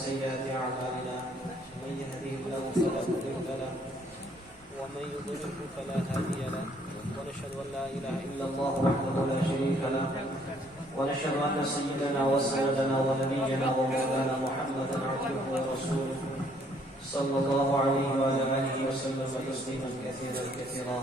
سيئات أعمالنا من يهده الله فلا مضل له ومن يضلل فلا هادي له ونشهد أن لا إله إلا الله وحده لا شريك له ونشهد أن سيدنا وسندنا ونبينا ومولانا محمدا عبده ورسوله صلى الله عليه وعلى آله وسلم تسليما كثيرا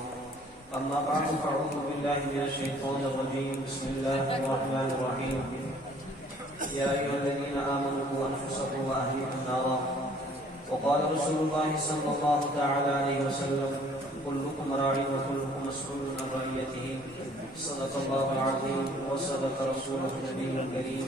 أما بعد فأعوذ بالله من الشيطان الرجيم بسم الله الرحمن الرحيم يا أيها الذين آمنوا قوا أنفسكم وأهليكم نارا وقال رسول الله صلى الله تعالى عليه وسلم كلكم راع وكلكم مسؤول عن رعيته صدق الله العظيم وصدق رسوله النبي الكريم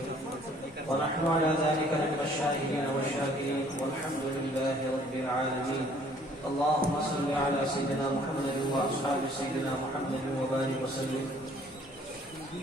ونحن على ذلك من الشاهدين والشاكرين والحمد لله رب العالمين. اللهم صل على سيدنا محمد وأصحاب سيدنا محمد وبارك وسلم.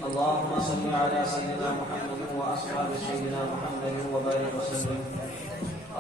اللهم صل على سيدنا محمد وأصحاب سيدنا محمد وبارك وسلم.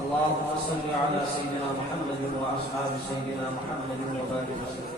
اللهم صل على سيدنا محمد وأصحاب سيدنا محمد وبارك وسلم.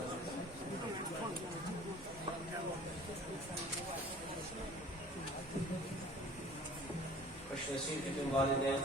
خوش نصیب کے تم والدین،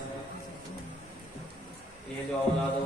یہ جو اولادوں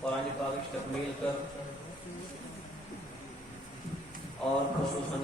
قرآن پاک کی تکمیل کر اور خصوصاً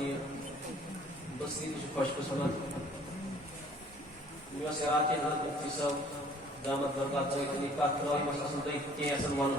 بصیری خوش قسمت میوس عراقی حضرت مفتی صاحب دامت برکات کی کات کروائی مسلسل دئی کہ اصل ون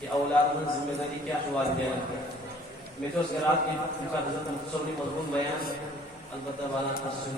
کہ اولاد من ذمہ داری کیا ہے والدین میں تو اس عراق کی حضرت مفتی صاحب نے مضمون بیان البتہ والا خاص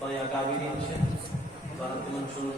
پایا کابرین سے بارت من شروع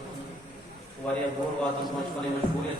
واریہ دور واتن پہنچ پنے مشغولیت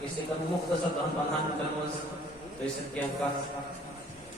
اس سے کم مختصر دہن بنان تلمز تو اس کے انکار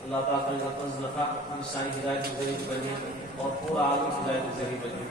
اللہ پاک نے اپن زلفا انسانی ہدایت ذریعہ بنے اور پورا عالم ہدایت ذریعہ بنے.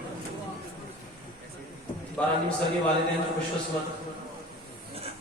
بارہ سگے والدین جو خوش قسمت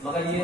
مگر یہ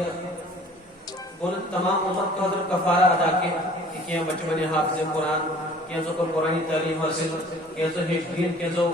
ان تمام امت کو حضرت کفارہ ادا کے کہ کیا بچے بنے حافظ قرآن کیا جو قرآنی تعلیم حاصل کیا جو دین کیا جو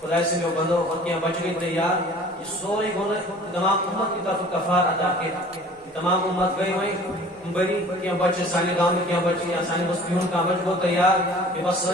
خدا سے جو بندو اور کیا بچ گئی تیار یہ سوری گن تمام امت کی طرف کفار ادا کے تمام امت گئی وہیں بڑی کیا بچے سانے گاؤں میں کیا بچے یا سانے بستیوں کا بچ کو تیار کہ بس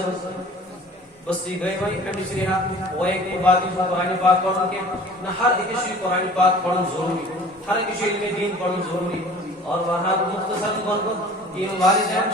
بستی گئی وہیں کمی سریحا وہ ایک بات جو قرآن پاک پڑھن کے نہ ہر ایک شیئی قرآن پاک پڑھن ضروری ہر ایک شیئی علم دین پڑھن ضروری اور وہاں مختصر بند یہ والدین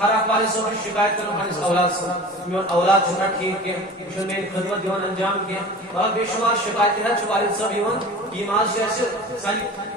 ہر ایک والد سے شکایت کرنا اس اولاد سے میون اولاد چھوٹا ٹھیک کے مشن میں خدمت دیون انجام کے اور بے شمار شکایت ہے جو والد صاحب یون ایمان سے ایسے سانی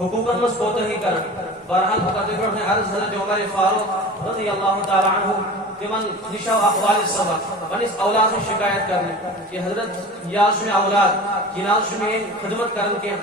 حقوقاً مس کوتا ہی کرن بہرحال مقدر ہے عرض حضرت عمر فاروق رضی اللہ تعالی عنہ تمن نشا اقوال سبق ونس اولاد سے شکایت کرنے کہ حضرت یاس میں اولاد جناز میں خدمت کرن کے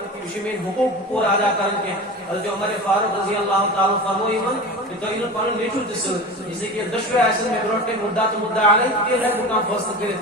میں حقوق پورا ادا کرن کے حضرت عمر فاروق رضی اللہ تعالی فرمائے من کہ تو ان پر نیچو دس جیسے کہ دشوے ایسے میں بروٹ کے مدعا تو مدعا علیہ کہ ہے مقام فاصل کرے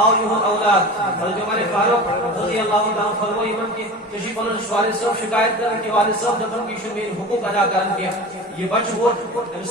آؤ یہ اولاد حضرت عمر فاروق رضی اللہ تعالی فرمائے من کہ کسی پر والد صاحب شکایت کرن کہ والد صاحب دفن کی میں حقوق ادا کرن کے یہ بچ وہ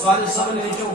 والد صاحب نے نیچو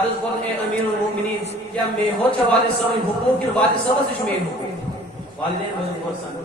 عرض کر اے امیر المؤمنین کیا میں ہو چا والد صاحب حقوق کے والد صاحب سے میں حقوق والدین مجھے پرسن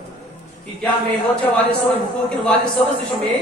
کہ کیا میں ہو چا والد صاحب حقوق کے والد صاحب سے میں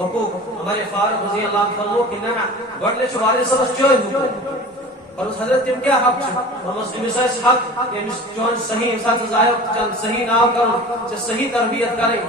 حقوق ہمارے فاروق رضی اللہ عنہ کہ نہ گڑلے چ والد صاحب چوئے حقوق اور اس حضرت تم کیا حق چھ اور مسلم سے حق کہ چون صحیح انسان ظاہر صحیح نام کرو صحیح تربیت کرے.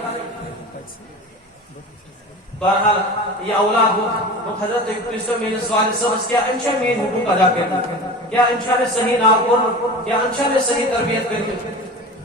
بہرحال یہ اولاد ہو حضرت کرسو میں سوال سمجھ کیا انشاء میں حقوق ادا کرتے کیا انشاء میں صحیح نام کرو کیا انشاء میں صحیح تربیت کرتے.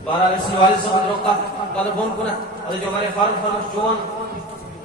بہرحال اس سوال سمجھ روکا قال بون کنا حضرت عمر فاروق فرمایا چون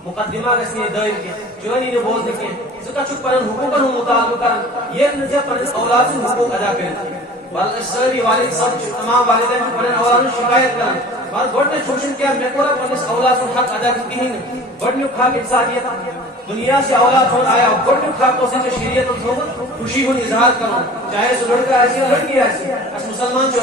مقدمہ اس نے دائر کے چونی نے بول دے زکا چھ پر حقوق کو مطالبہ کر یہ نہ پر اولاد سے حقوق ادا کرتے بل ساری والد سب تمام والدین پر اولاد شکایت کرن بل گوٹے چھوشن کیا میں کو پر اولاد سے حق ادا کرتی ہیں بڑنیو کھا کے انسانیت دنیا سے اولاد ہو آیا بڑنیو کھا کو سے شریعت اور صحبت خوشی ہو اظہار کرو چاہے سو لڑکا ایسی لڑکی ایسی اس مسلمان جو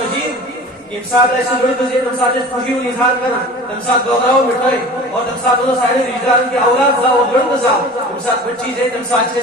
عجیب امساد ایسے لڑکے سے امساد خوشی ہو اظہار کرنا امساد دوغراو مٹھائی اور امساد انہوں سارے رشتہ داروں کی اولاد سا وہ لڑکا سا امساد بچی سے امساد سے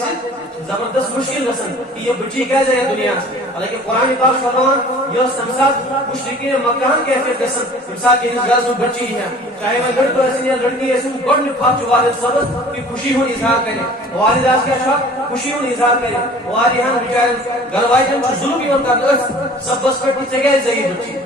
زبردست مشکل رسن کہ یہ بچی کیسے ہے دنیا سے حالانکہ قرآن پاک فرمان یہ سمساد مشرکین مکہ کیسے رسن امساد کی نسگاز میں بچی ہے چاہے وہ لڑکا ایسی یا لڑکی ایسی بڑھ نفاق جو والد صبر کی خوشی ہو اظہار کرے والداز کا شوق خوشی ہو اظہار کرے والدہان بچائے گلوائی جن ظلم یوں کر سب بس پر پیچھے گئے زہی بچی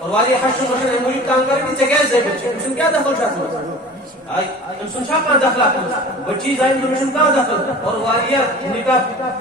اور والی حشر مشن موجود کام کرے کہ ژےٚ کیٛازِ زاے بچی تٔمۍ سُنٛد کیٛاہ دخل چھُ اتھ منٛز تٔمۍ سُنٛد چھا کانٛہہ دخل اتھ منٛز بچی زاے تٔمِس چھُنہٕ کانٛہہ دخل اور واریاہ نکاح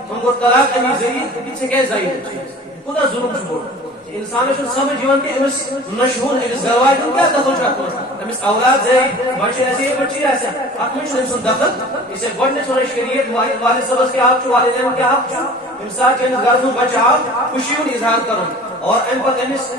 تِم گوٚو طلاق امی ذریعہ کہ ژےٚ کیٛازِ زاے بچی کوٗتاہ ظلم چھُ بوٚڑ انسانس چھُنہٕ سمجھ یِوان کہ أمِس نشہٕ ہُنٛد أمِس گرواجہِ ہُنٛد کیٛاہ دخل چھُ اتھ منٛز أمِس اولاد زاے بچہِ آسہِ یا بچی آسہِ اتھ منٛز چھُنہٕ أمۍ سُنٛد دخل اس لیے گۄڈنیٚتھ وَنان شریعت والد صٲبس کیٛاہ حق چھُ والدینن کیٛاہ حق چھُ ییٚمہِ ساتہٕ أمِس گرس منٛز بچہِ آو خوشی ہُنٛد اظہار کرُن اور امہِ پتہٕ أمِس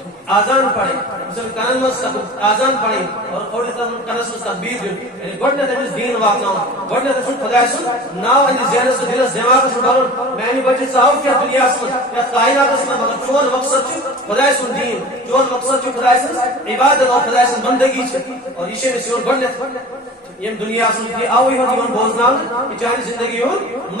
آزان پڑھیں کنن مز آزان پڑھیں اور کھوڑس کنس مز تکبیر دن یعنی گۄڈنیٚتھ أمِس دین واتناوُن گۄڈنیٚتھ أمِس خۄداے سُنٛد ناو أمِس ذہنس تہٕ دلس دٮ۪ماغس منٛز بَرُن میانہِ بچہِ ژٕ آوُکھ یتھ دُنیاہس منٛز یتھ کائناتس منٛز مگر چون مقصد چھُ خۄداے سُنٛد دین چون مقصد چھُ خۄداے سٕنٛز عبادت اور خۄداے سٕنٛز بندگی چھِ اور یہِ چھُ أمِس یِوان گۄڈنیٚتھ یم دنیاہس منٛز یہِ آوٕے یوت یِوان بوزناونہٕ کہ چانہِ زندگی ہُنٛد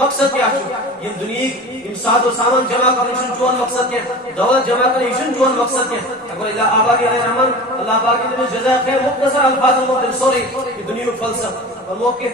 مقصد کیٛاہ چھُ یم دُنیہٕکۍ یم ساز و سامان جمع کرٕنۍ چھُنہٕ چون مقصد کینٛہہ دولت جمع کرٕنۍ یہِ چھُنہٕ چون مقصد کینٛہہ اگر اللہ آبادی علیہ رحمان اللہ پاک نے تٔمِس جزا خیر مختصر الفاظن منٛز تٔمِس سورُے یہِ دُنیہُک فلسفہٕ فرمو کہ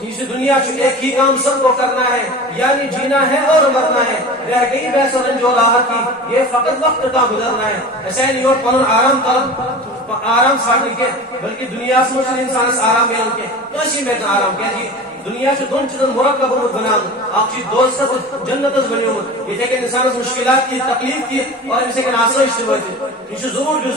یہ دنیا چھُ ایک ہی کام سب کو کرنا ہے یعنی جینا ہے اور مرنا ہے رہ گئی بحث اور رنج و راحت کی یہ فقط وقت کا گزرنا ہے ایسا نہیں اور پنن آرام طلب آرام ژھانڈنہٕ کینٛہہ بلکہ دنیاہس منٛز چھُنہٕ انسانس آرام میلان کینٛہہ کٲنٛسہِ میلہِ نہٕ آرام کیٛازِ دنیا چھُ دۄن چیٖزن مرکب گوٚمُت بناونہٕ اکھ چھُ دوزخس اور جنتس بنیومُت ییٚتہِ ہیٚکن انسانس مشکلات کی تکلیف کی اور أمِس ہیٚکن آسٲیِش تہِ وٲتِتھ یہِ چھُ ضروٗر چھُ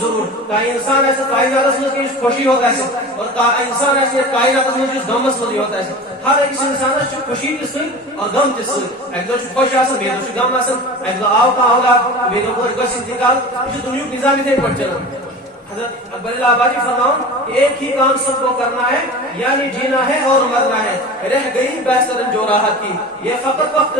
ضروٗر کانٛہہ انسان آسہِ کائناتس منٛز یُس خوشی یوت آسہِ اور کانٛہہ انسان آسہِ کائناتس منٛز یُس غمس منٛز یوت آسہِ ہر أکِس انسانس چھُ خوشی تہِ سۭتۍ اور غم تہِ سۭتۍ اکہِ دۄہ چھُ خۄش آسان بیٚیہِ دۄہ چھُ غم آسان اکہِ دۄہ آو کانٛہہ اولاد بیٚیہِ دۄہ گژھِ انتقال یہِ چھُ دُنیہُک نظام یِتھے پٲٹھۍ چلان حضرت اکبر الآبادی فرماؤں ایک ہی کام سب کو کرنا ہے یعنی جینا ہے اور مرنا ہے رہ گئی بحث اور رنج و راحت کی یہ فقط وقت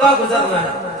کا گزرنا ہے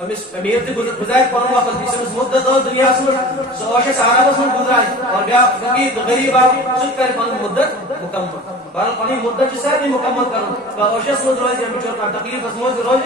أمس أمير تہِ گُزارِ پنُن وقت یُس أمِس مُدت ٲس دُنیاہس منٛز سُہ ٲسۍ أسۍ آرامس منٛز گُزارِ اور بیٛاکھ فقیٖر تہٕ غریٖب آو سُہ تہِ کرِ پنُن مُدت مُکمل بہرحال پنٕنۍ مُدت چھِ سارنٕے مُکمل کرُن کانٛہہ ٲشس منٛز روزِ یا بِچور کانٛہہ تکلیٖفس منٛز روزِ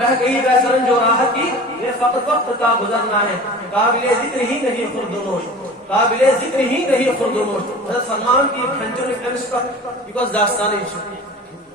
رہ گئی بحث اور رنج و راحت کی یہ فقط وقت کا گزرنا ہے قابل ذکر ہی نہیں خردنوش قابل ذکر ہی نہیں خردنوش حضرت فرمان کی کھٮ۪ن چٮ۪نُک أمِس کتھ یہِ کۄس داستانٕے چھِ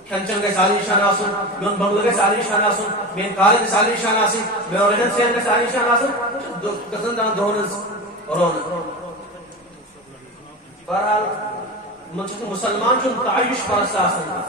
کھٮ۪ن چٮ۪ن گژھِ عالیشان آسُن میون بنگلہٕ گژھِ عالیشان آسُن میٲنۍ کار گژھِ عالیشان آسٕنۍ میون رہن سہن گژھِ عالیشان آسُن گژھن تام دۄہن ہٕنٛز رونق بہرحال مسلمان چھُنہٕ تعیُش پرست آسان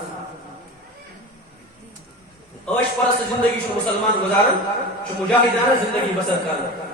عٲش پرست زندگی چھُ مسلمان گزاران چھُ مجاہدانہ زندگی بسر کران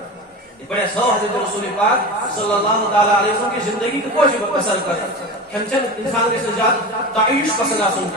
یہ بڑے سو حضرت رسول پاک صلی اللہ تعالیٰ علیہ وسلم کی زندگی کو بسر کرے کھٮ۪ن چٮ۪ن انسان گژھِ زیادٕ تعیُش پسند آسُن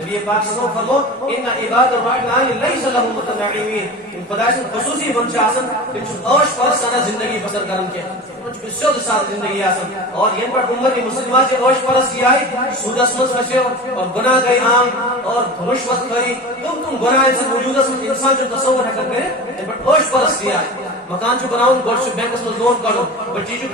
نبی پاک صلی اللہ علیہ وسلم فرمو ان عباد الرحمن لیس لهم متنعمین خدا سٕنٛدۍ خصوٗصی بنٛد چھِ آسان تِم چھِ عٲش پرستانہ زندگی بسر کران کینٛہہ تِمن چھُ سیوٚد سادٕ زندگی آسان اور ینہٕ پٮ۪ٹھ اُمت مسلمہ چہِ عٲش پرستی آیہِ سوٗدس منٛز پھسیو اور گناہ گٔے عام اور رُشوت خٲری تِم گناہ أمۍ سٕنٛدِ وجوٗدس منٛز انسان چھُنہٕ تصور ہٮ۪کان کٔرِتھ ینہٕ پٮ۪ٹھ عٲش پرستی آیہِ مکان چھُ بناوُن گۄڈٕ چھُ بینکس منٛز لون کڑُن بچی چھُ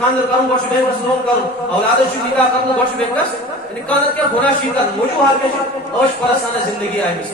خاندر کرُن گۄڈٕ چھُ بینکس لون کرُن اولادس چھُ نکاح کرُن گۄڈٕ چھُ بینکس یعنی کانٛہہ نتہٕ کینٛہہ گناہ چھُ کرُن وجوہات کیٛاہ چھُ عٲش پرستانہ زندگی آمٕژ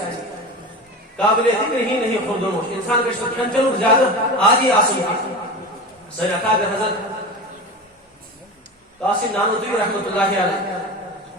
قابل ذکر ہی نہیں خردنوش انسان گژھِ نہٕ کھٮ۪ن چٮ۪نُک زیادٕ عادی آسُن کینٛہہ سٲنۍ اکابر حضرت قاسم نانوتوی رحمۃ اللہ علیہ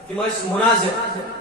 تم ٲسۍ مناظر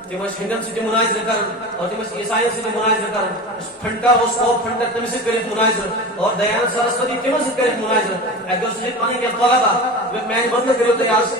تم ٲسۍ ہندین سۭتۍ مناظر کران اور تم ٲسۍ عیسائین سۭتۍ مناظر کران پھنٹر اوس خوف پھنٹر تٔمِس سۭتۍ کٔرِتھ مناظر اور دیانند سرسوتی تِمن سۭتۍ کٔرِتھ مناظر اکہِ دۄہ سۭتۍ پنٕنۍ کینٛہہ طلبا میانہِ بدلہٕ کٔرِو تُہۍ آز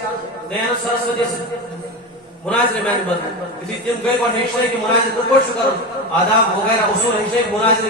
دیانند سرسوتی سۭتۍ مناظر میانہِ بدلہٕ یُتھُے تِم گٔے گۄڈٕ ہیٚچھنٲے کہ مناظر کِتھ پٲٹھۍ چھُ کرُن آداب وغیرہ اصوٗل ہیٚچھنٲے مناظر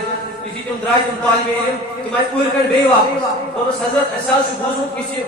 یُتھُے تِم درٛاے تِم طالبہِ علم تِم آیہِ پوٗرٕ کٔرۍ بیٚیہِ واپس دوٚپُس حضرت اَسہِ حظ چھُ بوٗزمُت یُس یہِ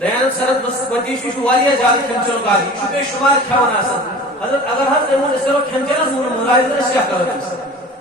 دیانند سرسوتی چھُ واریاہ زیادٕ کھٮ۪ن چٮ۪نُک عادی یہِ چھُ بے شُمار کھٮ۪وان آسان حضرت اگر حظ تٔمۍ ووٚن أسۍ کرو کھٮ۪ن چٮ۪نس مناظر أسۍ کیٛاہ کرو تٔمِس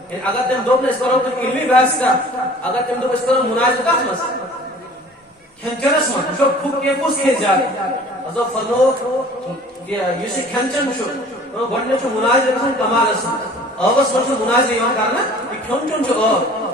یعنی اگر تٔمۍ دوٚپ نہٕ أسۍ کرو کُنہِ علمی بحث کتھ اگر تٔمۍ دوٚپ أسۍ کرو مناظر کتھ منٛز کھٮ۪ن چٮ۪نس منٛز وٕچھو کُس کھیٚیہِ زیادٕ حضرت فرمووُکھ یُس یہِ کھٮ۪ن چٮ۪ن چھُ گۄڈٕنیتھ چھُ مناظر گژھان کمالس منٛز ٲبس منٛز چھُ مناظر یِوان کرنہٕ یہِ کھیوٚن چیوٚن چھُ ٲب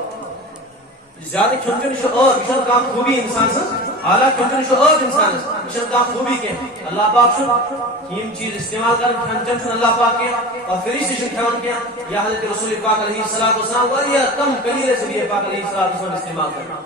زیادٕ کھیوٚن چیوٚن چھُ ٲب یہِ چھنہٕ کانٛہہ خوٗبی انسان سٕنٛز حالانکہِ کھیوٚن چیوٚن چھُ ٲب انسانس یہِ چھنہٕ کانٛہہ خوٗبی کینٛہہ اللہ پاک چھُ یِم چیٖز استعمال کران کھٮ۪ن چٮ۪ن چھُنہٕ اللہ پاک کینٛہہ اور فرشتہٕ چھِنہٕ کھٮ۪وان کینٛہہ یا حضرت رسول پاک علیہ الصلوۃ والسلام واریاہ کم قلیٖل ٲسۍ نبی پاک علیہ الصلوۃ والسلام استعمال کران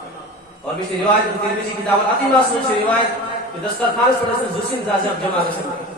اور بیٚیہِ چھِ روایت ترمذی کتاب العتیمہس منٛز چھِ روایت کہ دسترخوانس پٮ۪ٹھ ٲسۍ نہٕ زٕ سِنۍ زیادٕ جمع گژھان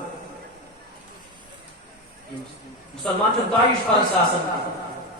مسلمان چھُنہٕ تعیُش پرست آسان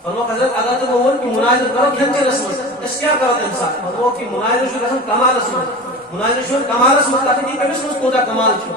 فرمووُکھ حضرت اگر تِمو ووٚن کہ مناظر کرو کھٮ۪ن چٮ۪نس منٛز أسۍ کیٛاہ کرو تمہِ ساتہٕ فرمووُکھ کہ مناظر چھُ گژھان کمالس منٛز مناظر چھُ کمالس منٛز کتھ یہِ کٔمِس منٛز کوٗتاہ کمال چھُ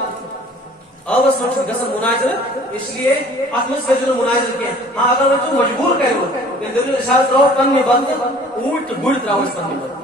آبس منٛز چھُ گژھان مناظر اس لیے اتھ منٛز کٔرِو نہٕ مناظر کینٛہہ ہاں اگر وۄنۍ تُہۍ مجبوٗر کٔرِو تیٚلہِ دٔپِو أسۍ حظ ترٛاوو پننہِ بدلہٕ اوٗنٛٹۍ تہٕ گُرۍ ترٛاوو أسۍ پننہِ بدلہٕ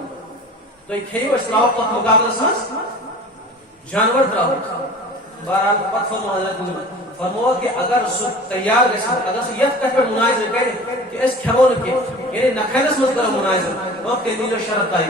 تُہۍ کھیٚیِو أسۍ ترٛاوو تتھ مقابلس منٛز جانور ترٛاوو بہرحال پتہٕ فرمو حضرت فرمو کہ اگر سُہ تیار گژھِ اگر سُہ یتھ کتھ پٮ۪ٹھ مناظر کرِ کہ أسۍ کھٮ۪مو نہٕ کینٛہہ یعنی نہ کھٮ۪نس منٛز کرو مناظر تیٚلہِ میلیو شرط طے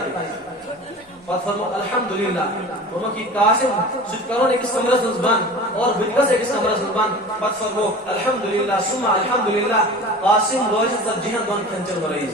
پتہٕ فرمو الحمدللہ فرمو کہ قاسم سُہ تہِ کرون أکِس کمرس منٛز بنٛد اور بہٕ تہِ گژھٕ أکِس کمرس منٛز بنٛد پتہٕ فرمو الحمدللہ ثم الحمدللہ قاسم روزِ 40 دۄہن کھٮ۪ن چٮ۪ن ورٲیی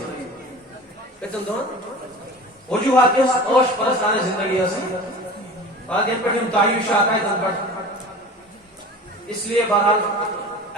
کٔژن دۄہن وجوہات کیٛاہ ٲس عٲش پرستانہ زندگی ٲسٕے پتہٕ ییٚمہِ پٮ۪ٹھ یِم تعیوش آیہِ تَنہٕ پٮ۪ٹھ اس لیے بہرحال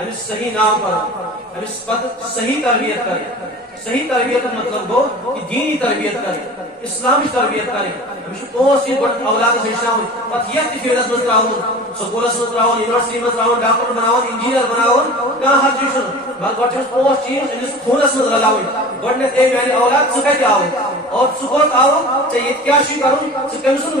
امس صحیح ناو پر امس پتہ صحیح تربیت کرے صحیح تربیت مطلب گو کہ دینی تربیت کرے اسلامی تربیت کرے امس پانچ چیز گۄڈٕ اولادس ہیٚچھناوٕنۍ پتہٕ یتھ تہِ فیٖلڈس منٛز ترٛاوُن سکوٗلس منٛز ترٛاوُن یونیورسٹی منٛز ترٛاوُن ڈاکٹر بناوُن انجیٖنر بناوُن کانٛہہ حرجی چھُنہٕ مگر گۄڈٕ چھِ أمِس پانچ چیٖز أمِس خوٗنس منٛز رلاوٕنۍ گۄڈٕنیتھ اے میانہِ اولاد ژٕ کتہِ آوُکھ اور ژٕ کوٚت آوُکھ ژےٚ ییٚتہِ کیٛاہ چھُے کرُن ژٕ کٔمۍ سُنٛد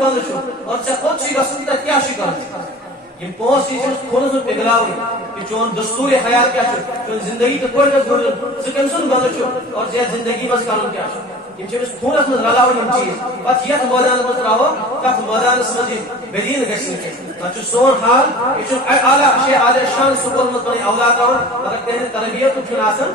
بنٛدٕ چھُکھ اور ژےٚ کوٚت چھُے گژھُن تتہِ کیٛاہ چھُے کرُن یہ پانچ چیز خوٗنس منٛز پِگلاوٕنۍ کہ چون دستور حیات کیٛاہ چھُ چون زندگی کِتھ پٲٹھۍ گژھِ گُزرٕنۍ ژٕ کٔمۍ سُنٛد بنٛدٕ چھُکھ اور ژےٚ زندگی منٛز کرُن کیٛاہ چھُ یم چھِ أمِس خوٗنس منٛز رلاوٕنۍ یم چیٖز پتہٕ یتھ مٲدانس منٛز ترٛاوو تتھ مٲدانس منٛز یہِ بدیٖن گژھِ نہٕ کینٛہہ پتہٕ چھُ سون حال یہِ چھُ اعلیٰ عالیٰ شان سکوٗلن منٛز پنٕنۍ اولاد ترٛاوُن مگر تِہنٛدِ تربیتُک چھُنہٕ آسان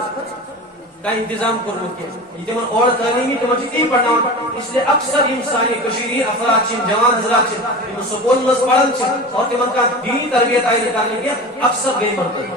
کانٛہہ انتظام کوٚرمُت کینٛہہ یہِ تِمن اورٕ تعلیٖم یی تِمن چھِ تی پرناوان اس لیے اکثر یِم سانہِ کٔشیٖرِ ہٕنٛدۍ افراد چھِ یِم جوان حضرات چھِ یِم سکوٗلن منٛز پران چھِ اور تِمن کانٛہہ دیٖنی تربیت آیہِ نہٕ کرنہٕ کینٛہہ اکثر گٔے مرتد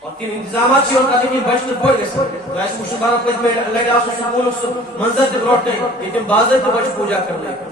اور تِم انتظامات چھِ یِوان کرنہٕ یِم بچہٕ تہٕ بٔڑۍ گژھن تۄہہِ آسہِ وٕچھُن بہرحال پٔتمہِ لٹہِ آو سُہ سکوٗلُک سُہ منظر تہِ برونٛٹھ کَنہِ ییٚتہِ تِم باضٲبطہٕ بچہٕ پوٗجا کرنٲوِکھ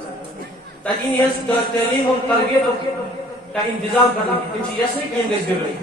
تتہِ یی یِہنٛز تعلیٖم ہُنٛد تربیتُک کانٛہہ انتظام کرنہٕ تِم چھِ یژھان کینٛہہ گژھِ بگڑٕنۍ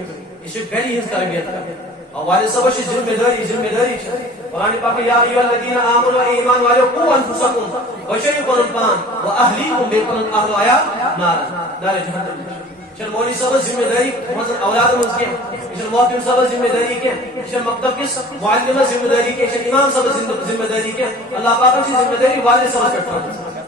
یہِ چھِ گرِ ہٕنٛز تربیت کرٕنۍ والد صاحب چھِ ذمہ دٲری چھِ قرآن پاک یا ایھا الذین آمنوا ایمان والو قوا انفسکم بچٲیِو پنُن پان واہلیکم بیٚیہِ پنُن اہل و عیال نارِ جہنم یہ چھنہٕ مولوی صٲبس ذمہ دٲری پانٛژن اولادن منٛز کینٛہہ یہ چھنہٕ محتم صٲبس ذمہ دٲری کینٛہہ یہ چھنہٕ مکتب کِس معلمس ذمہ دٲری کینٛہہ یہ چھنہٕ امام صٲبس ذمہ دٲری کینٛہہ اللہ پاکن چھِ ذمہ دٲری والد صٲبس پٮ۪ٹھ تھٲومٕژ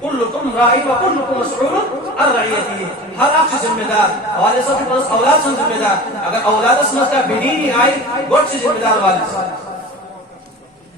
کلکم راعی وکلکم مسئول عن رعیتہ ہر اکھ چھُ ذمہ دار والد صٲب چھُ پننس اولاد سُنٛد ذمہ دار اگر اولادس منٛز کانٛہہ بےدیٖنی آیہِ گۄڈٕ چھُ ذمہ دار والد صٲب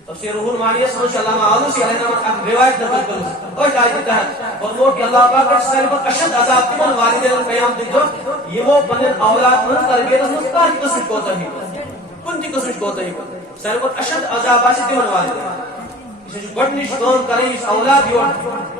تفسیر روح المعانیَس منٛز چھُ علامہ آلوسی علیہ رحمۃ اکھ روایت نقل کٔرمٕژ أتھۍ آیتہِ تحت فرموو کہ اللہ پاک چھُ ساروی کھۄتہٕ اشد عذاب تِمن والدینن قیامتٕکۍ دۄہ یِمو پننٮ۪ن اولاد ہٕنٛز تربیتس منٛز کانٛہہ تہِ قٕسمٕچ کوتاہی کٔر کُنہِ تہِ قٕسمٕچ کوتاہی کٔر ساروی کھۄتہٕ اشد عذاب آسہِ تِمن والدینن یہ گۄڈنِچ کٲم کرٕنۍ یُس اولاد یور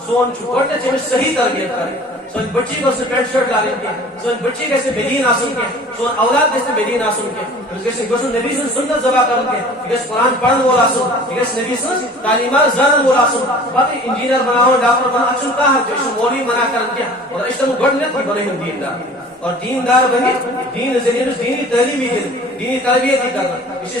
سون چھُ گۄڈنیتھ چھِ أمِس صحیح تربیت کرٕنۍ سٲنۍ بچی گٔژھ نہٕ پینٹ شٲٹ لاگٕنۍ کینٛہہ سٲنۍ بچی گژھِ نہٕ بےدیٖن آسُن کینٛہہ سون اولاد گژھِ نہٕ بےدیٖن آسُن کینٛہہ أمِس گژھِ نہٕ نبی سٕنٛز سُنت ذبح کرُن کینٛہہ یہِ گژھِ قرآن پرن وول آسُن یہِ گژھِ نبی سٕنٛز تعلیٖمات زانن وول آسُن پتہٕ انجیٖنر بناوُن ڈاکٹر بناوُن اتھ چھُنہٕ کانٛہہ حرج أسۍ چھِنہٕ مولوی منع کران کینٛہہ مگر أسۍ چھِ دپان گۄڈنیتھ یہِ بنٲیِو دیٖندار اور دیٖندار بنہِ دیٖنہٕ ذٔریعہٕ أمِس دیٖنی تعلیٖم یی دِنہٕ دیٖنی تربیت یی کرنہٕ یہِ چھِ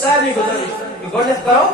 سارنٕے گُزٲرِش گۄڈنیتھ کرو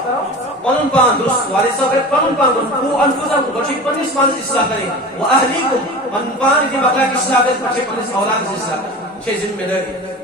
پنُن پان درست والد صٲب کرِ پنُن پان درست قوا انفسکم گۄڈٕ چھِ پننِس پانس اصلاح کرٕنۍ واہلیکم پنُن پان یُتھُے مۄکلاوِ اصلاح کٔرِتھ پتہٕ چھِ پننِس اولادس اصلاح کرٕنۍ یہِ چھِ ذمہ دٲری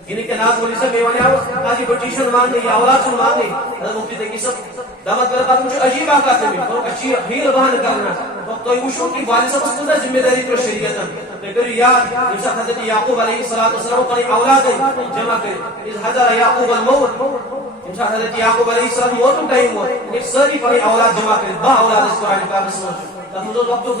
یہ نہیں کہ ناز مولوی صاحب یہ ونیاو آج یہ بچی چھُنہٕ ماننٕے یہ اولاد چھُنہٕ ماننٕے حضرت مفتی تقی صٲب دعوت کرن پتہٕ وٕچھو عجیٖب اکھ کتھ تٔمِس اچھی ہیٖل بہانہٕ کرنہٕ تُہۍ وٕچھو کہ والد صٲبس کۭژاہ ذمہ دٲری ترٲو شریعتن تُہۍ کٔرِو یاد ییٚمہِ ساتہٕ حضرت یعقوب علیہ الصلوۃ والسلام پنٕنۍ اولادے جمع کٔرِتھ اذ حضر یعقوب الموت ییٚمہِ ساتہٕ حضرت یعقوب علیہ السلام موتُک ٹایم ووت یِم ٲسۍ سٲری پنٕنۍ اولاد جمع کٔرِتھ 10 اولاد ٲسۍ قرآنِ پاکس منٛز تتھ منٛز اوس وقتُک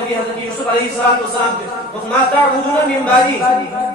نبی حضرت یوسف علیہ الصلوۃ والسلام تہِ دوٚپُکھ ما تعبدون من بعدی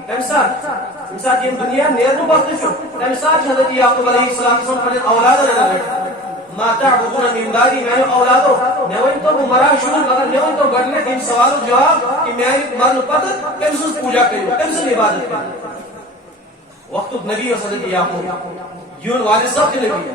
تمہِ ساتہٕ ییٚمہِ دُنیا نیرنہٕ پتہٕ چھُ تمہِ ساتہٕ چھُ حضرت یعقوب علیہ السلام پننٮ۪ن اولادن انان رٔٹِتھ ما تعبدون من بعدی میانیو اولادو مےٚ ؤنۍتو بہٕ مران شُرٮ۪ن مگر مےٚ ؤنۍتو گۄڈنیتھ ییٚمہِ سوالُک جواب کہ میانہِ مرنہٕ پتہٕ کٔمۍ سٕنٛز پوٗجا کٔرِو کٔمۍ سٕنٛز عبادت کٔرِو وقتُک نبی اوس حضرت یعقوب یِہُنٛد والد صٲب تہِ نبی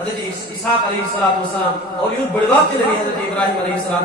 حضرت اسحاق علیہ الصلوۃ والسلام اور یِہُنٛد بٕڈبب تہِ نبی حضرت ابراہیم علیہ السلام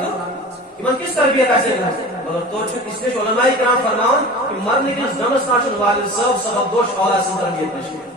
یِمن کِژھ تربیت آسہِ مگر توتہِ چھُ اس لیے چھُ علماء کرام فرماوان کہ مرنہٕ کِس دمس تام چھُنہٕ والد صٲب سبب دوش اولاد سٕنٛز تربیت نِش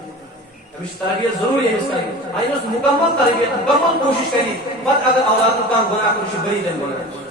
أمِس چھِ تربیت ضروٗری أمِس کرٕنۍ اگر أمِس مُکمل تربیت مُکمل کوٗشش کرِ پتہٕ اگر اولادُک کانٛہہ گۄناہ کَرِ یہِ چھُ بٔری تَمہِ گۄناہ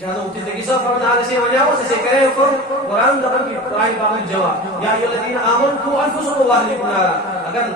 یہ حضرت مفتی تقی صاحب فرماوان اَسے وَنیٛاو أسے کَرے حُکم قرآن دَپان کہِ قرآنِ پاکُک جواب یا ایھا الذین آمنوا قوا انفسکم واہلیکم نارا اگر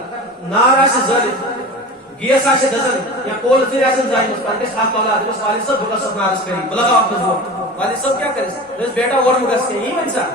نار آسہِ زٲلِتھ گیس آ دزان یا کول تھی آسان زائن پنس اخ اولاد اس والد صاحب بگا صاحب نارس کری بلغا اپنا زور والد صاحب کیا کرے بیٹا اور مگس کے یہ ونسا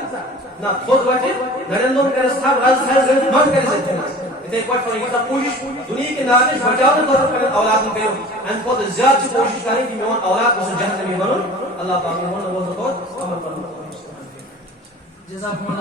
نہ خود وٹے نریندر کرس تھا راز تھا بند کر سکتے ہیں تے پٹ پر یہ کوشش دنیا کے نام میں بچاؤ کر اولاد کو ان کو زیادہ کوشش کریں کہ میون اولاد کو جنت میں بنو اللہ پاک نے وہ عمل پر جزاکم